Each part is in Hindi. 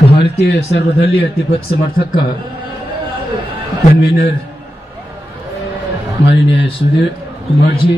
भारतीय सर्वदलीय तिब्बत समर्थक का कन्वीनर माननीय सुधीर कुमार जी,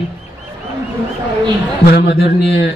परम आदरणीय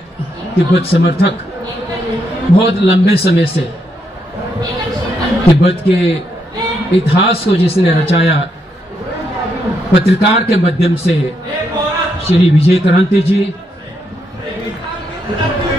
तिब्बत समर्थक, बहुत लंबे समय से तिब्बत के इतिहास को जिसने रचाया, पत्रकार के माध्यम से श्री विजय क्रांति जी,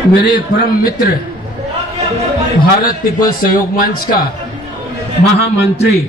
मेरे परम मित्र, भारत तिब्बत सहयोग मंच का महामंत्री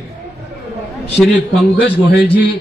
श्री पंकज गोयल जी,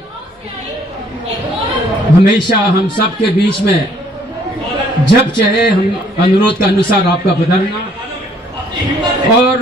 हमेशा हम सब के बीच में जब चाहे हम अनुरोध के अनुसार आपका बदलना, और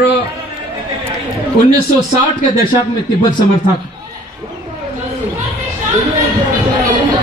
1960 के दशक में तिब्बत समर्थक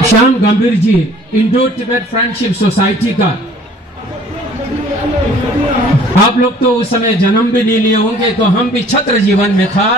श्याम गंभीर जी इंडो तिब्बत फ्रेंडशिप सोसाइटी का, आप लोग तो उस समय जन्म भी नहीं लिए होंगे, तो हम भी छत्र जीवन में था,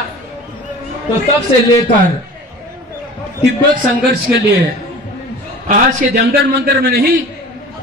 तो तब से लेकर तिब्बत संघर्ष के लिए आज के जंतर मंतर में नहीं,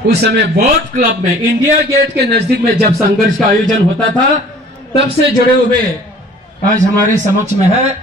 उस समय बोट क्लब में इंडिया गेट के नजदीक में जब संघर्ष का आयोजन होता था, तब से जुड़े हुए आज हमारे समक्ष में है।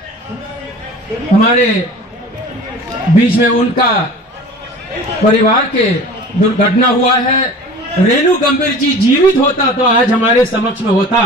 हमारे बीच में उनका परिवार के दुर्घटना हुआ है। रेणु गंभीर जी जीवित होता तो आज हमारे समक्ष में होता।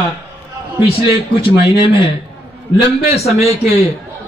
पिछले कुछ महीने में लंबे समय के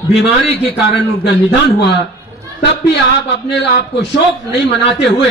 बीमारी के कारण उनका निधन हुआ, तब भी आप अपने आप को शोक नहीं मनाते हुए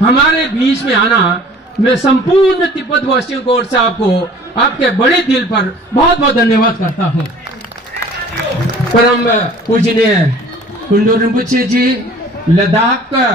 हमारे बीच में आना, मैं संपूर्ण तिब्बत वासियों को ओर से आपको आपके बड़े दिल पर बहुत बहुत धन्यवाद करता हूं। परम पूजनीय कुंडू रिम्पोछे जी, लद्दाख का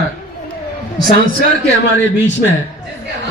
संस्कार के हमारे बीच में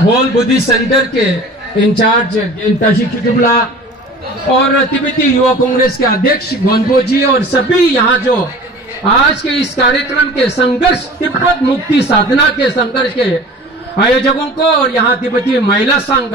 होल बुद्धिस्ट सेंटर के इंचार्ज इंताशी किटुबला और तिब्बती युवा कांग्रेस के अध्यक्ष गोंदबो जी, और सभी यहाँ जो आज के इस कार्यक्रम के संघर्ष, तिब्बत मुक्ति साधना के संघर्ष के आयोजकों को, और यहाँ तिब्बती महिला संघ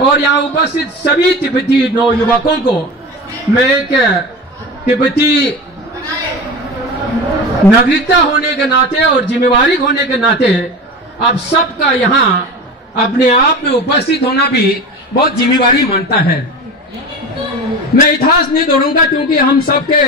और यहाँ उपस्थित सभी तिब्बती नौ युवकों को मैं एक तिब्बती नागरिकता होने के नाते और जिम्मेवारी होने के नाते आप सबका यहाँ अपने आप में उपस्थित होना भी बहुत जिम्मेवारी मानता है। मैं इतिहास नहीं दोहराऊंगा क्योंकि हम सबके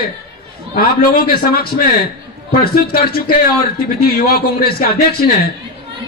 आप लोगों के समक्ष में प्रस्तुत कर चुके, और तिब्बती युवा कांग्रेस के अध्यक्ष ने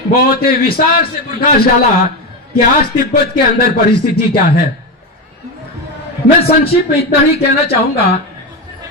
बहुत ही विस्तार से प्रकाश डाला कि आज तिब्बत के अंदर परिस्थिति क्या है। मैं संक्षिप्त में इतना ही कहना चाहूंगा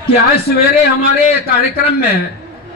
कि आज सवेरे हमारे कार्यक्रम में,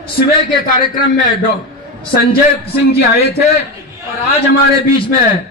सुबह के कार्यक्रम में संजय सिंह जी आए थे, और आज हमारे बीच में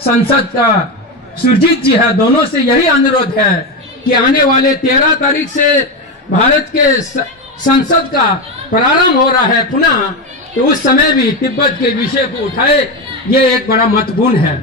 संसद का सुरजीत जी है। दोनों से यही अनुरोध है कि आने वाले 13 तारीख से भारत के संसद का प्रारंभ हो रहा है पुनः, तो उस समय भी तिब्बत के विषय को उठाए, ये एक बड़ा महत्वपूर्ण है।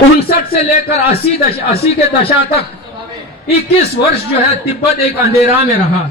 59 से लेकर 80 के दशक तक 21 वर्ष जो है तिब्बत एक अंधेरा में रहा।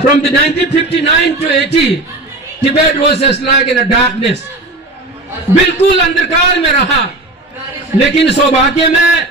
From the 1959 to 80, Tibet was just like in a darkness, बिल्कुल अंधकार में रहा। लेकिन सौभाग्य में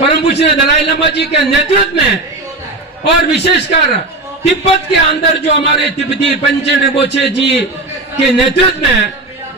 परम पूज्य दलाई लामा जी के नेतृत्व में, और विशेषकर तिब्बत के अंदर जो हमारे तिब्बती पंचे रिम्पोछे जी के नेतृत्व में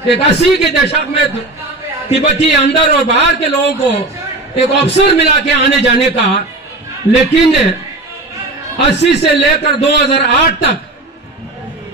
एक 80 के दशक में तिब्बती अंदर और बाहर के लोगों को एक अवसर मिला के आने जाने का। लेकिन 80 से लेकर 2008 तक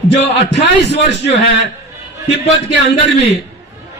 जो 28 वर्ष जो है तिब्बत के अंदर भी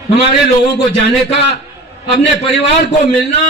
हमारे लोगों को जाने का, अपने परिवार को मिलना,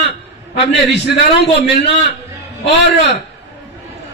अपने रिश्तेदारों को मिलना, और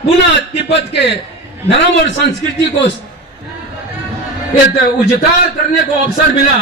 पुनः तिब्बत के धर्म और संस्कृति को एक उजागर करने को अवसर मिला।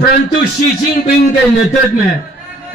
परंतु शी जिनपिंग के नेतृत्व में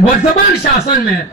वर्तमान शासन में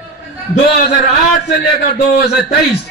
2008 से लेकर 2023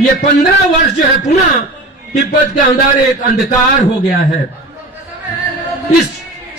ये 15 वर्ष जो है पुनः तिब्बत के अंदर एक अंधकार हो गया है। इस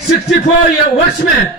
64 वर्ष में,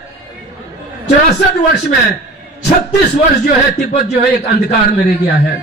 64 वर्ष में 36 वर्ष जो है तिब्बत जो है एक अंधकार में रह गया है।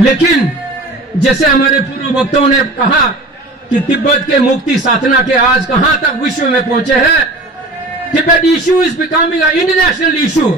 लेकिन जैसे हमारे पूर्व वक्तों ने कहा कि तिब्बत के मुक्ति साधना के आज कहां तक विश्व में पहुंचे हैं। Tibet issue is becoming a international issue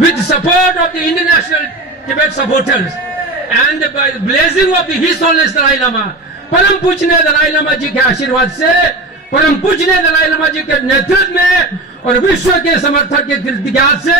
with support of the international Tibet supporters and by blessing of the His Holiness Dalai Lama, परम पूजनीय दलाई लामा जी के आशीर्वाद से परम पूज्य दलाई लामा जी के नेतृत्व में और विश्व के समर्थक के कृतिज्ञता से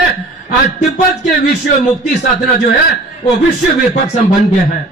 आज तिब्बत के विश्व मुक्ति साधना जो है वो विश्व व्यापक बन गया है।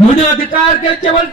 मानवाधिकार के केवल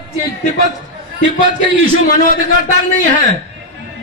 तिब्बत के इशू मानवाधिकार तक नहीं है।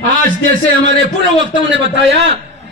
आज जैसे हमारे पूर्व वक्ताओं ने बताया,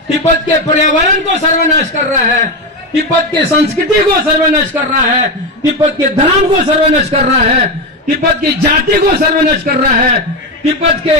तिब्बत के पर्यावरण को सर्वनाश कर रहा है, तिब्बत के संस्कृति को सर्वनाश कर रहा है, तिब्बत के धर्म को सर्वनाश कर रहा है, तिब्बत की जाति को सर्वनाश कर रहा है, तिब्बत के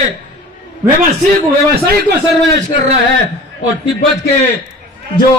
व्यवसाय को सर्वनाश कर रहा है और तिब्बत के जो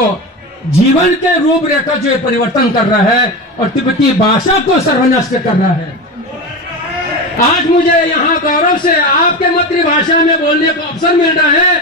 जीवन के रूपरेखा जो परिवर्तन कर रहा है और तिब्बती भाषा को सर्वनाश कर रहा है। आज मुझे यहाँ गौरव से आपके मातृभाषा में बोलने का अवसर मिल रहा है।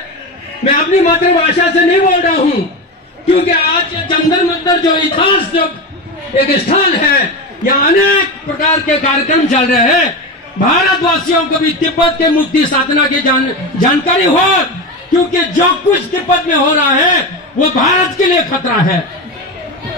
मैं अपनी मातृभाषा से नहीं बोल रहा हूँ, क्योंकि आज जंतर मंतर जो इतिहास जो एक स्थान है, यहाँ अनेक प्रकार के कार्यक्रम चल रहे हैं। भारतवासियों को भी तिब्बत के मुक्ति साधना की जानकारी हो, क्योंकि जो कुछ तिब्बत में हो रहा है वो भारत के लिए खतरा है।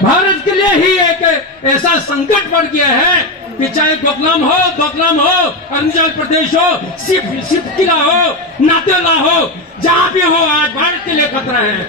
भारत के लिए ही एक ऐसा संकट पड़ गया है कि चाहे डोकलाम हो, अरुणाचल प्रदेश हो, सिपकिला हो, नातेला हो, जहां भी हो, आज भारत के लिए खतरा है।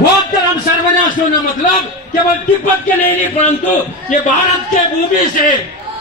बौद्ध धर्म सर्वनाश होना मतलब केवल तिब्बत के नहीं परंतु ये भारत के भूमि से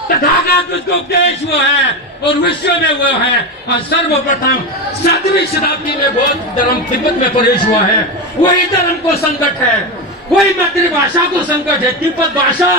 तथागत उसको उपदेश हुआ है और विश्व में हुआ है। और सर्वप्रथम 7वीं शताब्दी में बौद्ध धर्म तिब्बत में प्रवेश हुआ है। वही धर्म को संकट है, वही मातृभाषा को संकट है। तिब्बत भाषा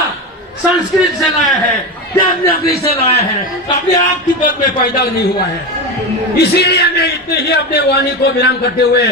संस्कृत से लाया है, देवनागरी से लाया है, अपने आप तिब्बत में पैदा नहीं हुआ है। इसीलिए मैं इतने ही अपने वाणी को विराम करते हुए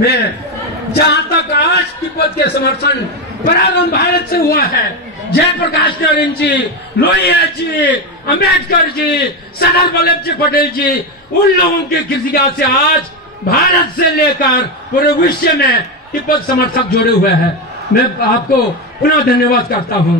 मैं जहां तक आज तिब्बत के समर्थन प्रारंभ भारत से हुआ है, जयप्रकाश नारायण जी, लोहिया जी, अम्बेडकर जी, सरदार वल्लभ जी पटेल जी, उन लोगों के कृतिज्ञता से आज भारत से लेकर पूरे विश्व में तिब्बत समर्थक जुड़े हुए हैं। मैं आपको पुनः धन्यवाद करता हूँ।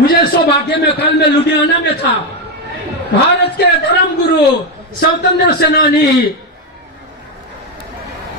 मुझे सौभाग्य में कल मैं लुधियाना में था। भारत के धर्म गुरु स्वतंत्र सेनानी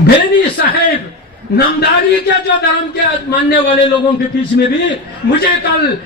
बेनी साहेब नामदारी के जो धर्म के मानने वाले लोगों के बीच में भी मुझे कल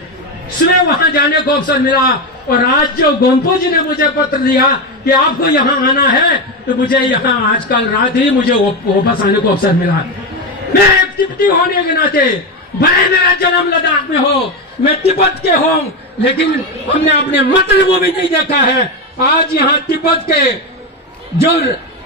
सुबह वहां जाने को अवसर मिला। और आज जो गोम्पो जी ने मुझे पत्र दिया कि आपको यहाँ आना है, तो मुझे यहाँ आजकल रात ही मुझे वापस आने को अवसर मिला। मैं एक तिब्बती होने के नाते, भले मेरा जन्म लद्दाख में हो, मैं तिब्बत के हूँ, लेकिन हमने अपने मातृभूमि नहीं देखा है। आज यहाँ तिब्बत के जो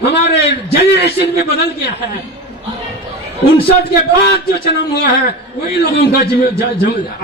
हमारे जनरेशन भी बदल गया है, 59 के बाद जो जन्म हुआ है वही लोगों का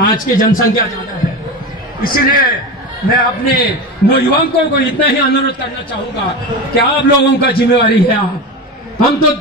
आज की जनसंख्या ज्यादा है। इसलिए मैं अपने नौजवानों को इतना ही अनुरोध करना चाहूंगा कि आप लोगों का जिम्मेवारी है। हम तो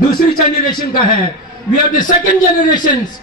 दूसरी जनरेशन का है। We are the second generations.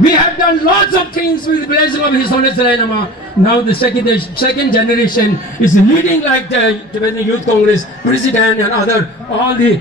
We have done lots of things with the blessing of His Holiness Dalai Lama. Now the second generation is leading like the Tibetan Youth Congress President and all the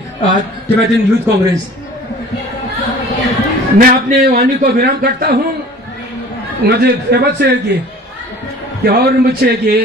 Tibetan Youth Congress. मैं अपने वाणी को विराम करता हूँ। मुझे फेवत से कि और मुझे कि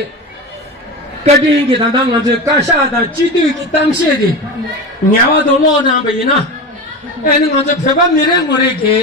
कटिंग की दादा मुझे काशा दा चितु की तंशे दी न्यावा दोनों ना भाई ना ऐन मुझे फेवत मेरे मोरे के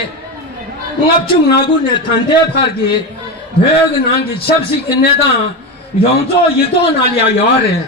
मुझे नागु ने ठंडे फार के भेग नांगी छपसी के नेता योंजो ये तो नालिया यार है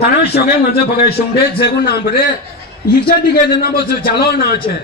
तना शोके मुझे पकड़े शुंडे जेगु नाम बरे इज्जत दिखे देना मुझे चलो नाचे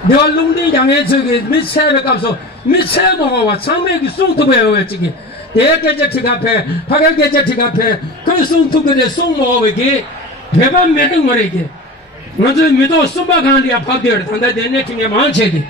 देवाल लुंडी यांगे चुके मिच्छे बेकाबसो मिच्छे मोहवा सांबे की सुंग तो बेवे चिके देख के जठिका पे पकड़ के जठिका पे कोई सुंग तो करे सुंग मोहवे की भेबा मेटिंग मरे के मुझे मितो सुबह गांधी आप फाड़ दिया था देने की मान छे की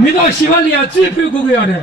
मितो शिवालिया चिपी गुगया रे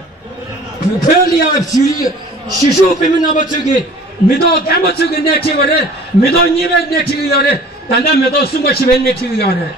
फिर लिया शिशु पिमिना बच्चों की मितो क्या बच्चों की नेटी वरे मितो नीवे नेटी यारे तंदा मितो सुबह शिवे नेटी यारे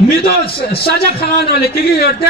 मितो साजा खाना ले किगी यारते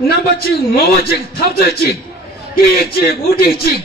नंबर चिक मोव चिक थापते चिक की चिक उठी चिक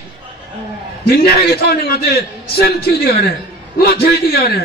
दिन्ने की तो नहीं आते सेंटी दिया रे लोटे दिया रे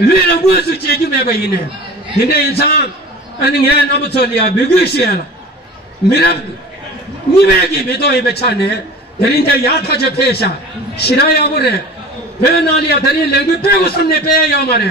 लेना बुझे चिकी में भाई ने दिन्ने इंसान अनिंगे नंबर चलिया बिगुशिया मेरा नीवे की मितो ये बचाने दरिंदा याद था जब पेशा शिराया बुरे फिर नालिया दरिंद लेंगे पे वो सामने पे या हमारे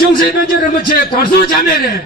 चुंगसे में जो रमचे कर्ज़ों जामे रहे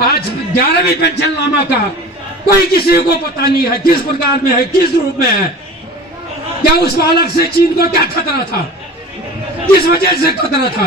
आज 11वीं पेंशन लामा का कोई किसी को पता नहीं है किस प्रकार में है किस रूप में है क्या उस बालक से चीन को क्या खतरा था? किस वजह से खतरा था?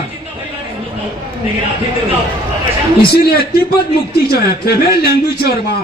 इसीलिए तिब्बत मुक्ति जो है फेबे लैंग्वेज और मा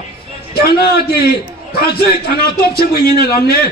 क्या के काजे क्या तो अच्छे कोई ने लामने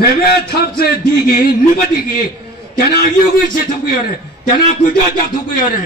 फेबे थप से दीगी निबदीगी क्या युगी से थुकी है क्या कुछ क्या थुकी है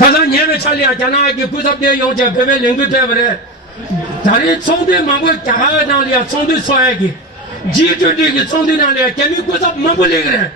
कसा न्याय चालिया क्या कि कुछ अब ये योग जब फेबे लैंग्वेज है बरे तारे चौदह मांगो क्या ना लिया चौदह सोएगी G20 की चौदह ना लिया क्या भी कुछ अब मांगो ले गए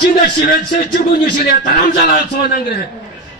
जिन्हें शिवेद से चुपू निशिलिया तराम चला सोने गए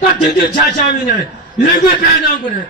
कत्ते चाचा भी नहीं लेगो पे ना करे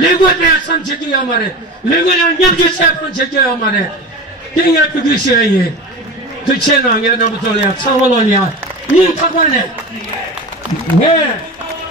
लेगो पे संचित हमारे लेगो ना न्याय से संचित हमारे क्या कुछ है ये तो चेना ये ना बताओ चावलोनिया ये थकाने ये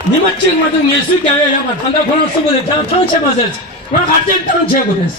निमच्ची मत ये सुख है या मत ठंडा खाना सब ले क्या ठांचे मजे मैं खाते ठांचे को देस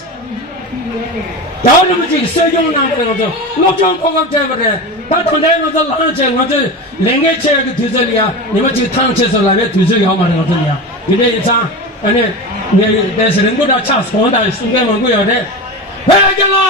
क्या मुझे सेजों ना करो तो लोगों को कब जाए बरे ता ठंडे में तो ठांचे मुझे लेंगे चे के तुझे लिया निमच्ची ठांचे से लावे तुझे या हमारे को लिया इधर इतना अने ये देश रंगो दा अच्छा सोना सुगे मंगो यार hello hello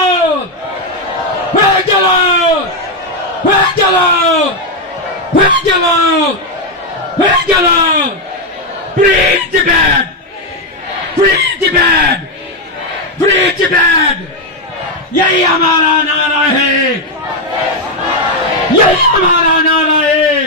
Free Tibet! Free Tibet! Free Tibet! यही हमारा नारा है यही हमारा नारा है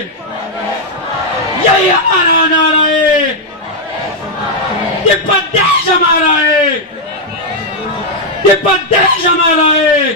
यही हमारा नारा है तिब्बत देश हमारा है तिब्बत देश हमारा है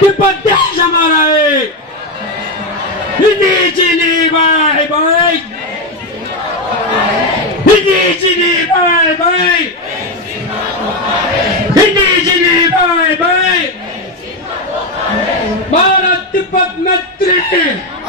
तिब्बत देश हमारा है Indígene bye bye Indígene bye bye Indígene bye bye Bharat Tibet मैत्री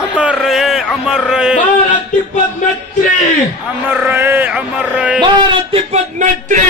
अमर रहे भारत तिब्बत मैत्री अमर रहे भारत तिब्बत मैत्री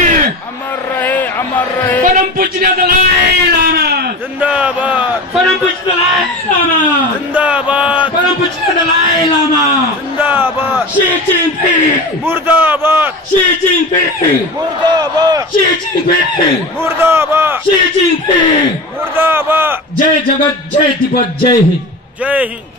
अमर रहे परम पूज्य दलाई लामा जिंदाबाद परम पूज्य दलाई लामा जिंदाबाद परम पूज्य दलाई लामा जिंदाबाद शी जिनपिंग मुर्दाबाद शी जिनपिंग मुर्दाबाद शी जिनपिंग मुर्दाबाद शी जिनपिंग मुर्दाबाद जय जगत जय तिब्बत जय हिंद जय हिंद।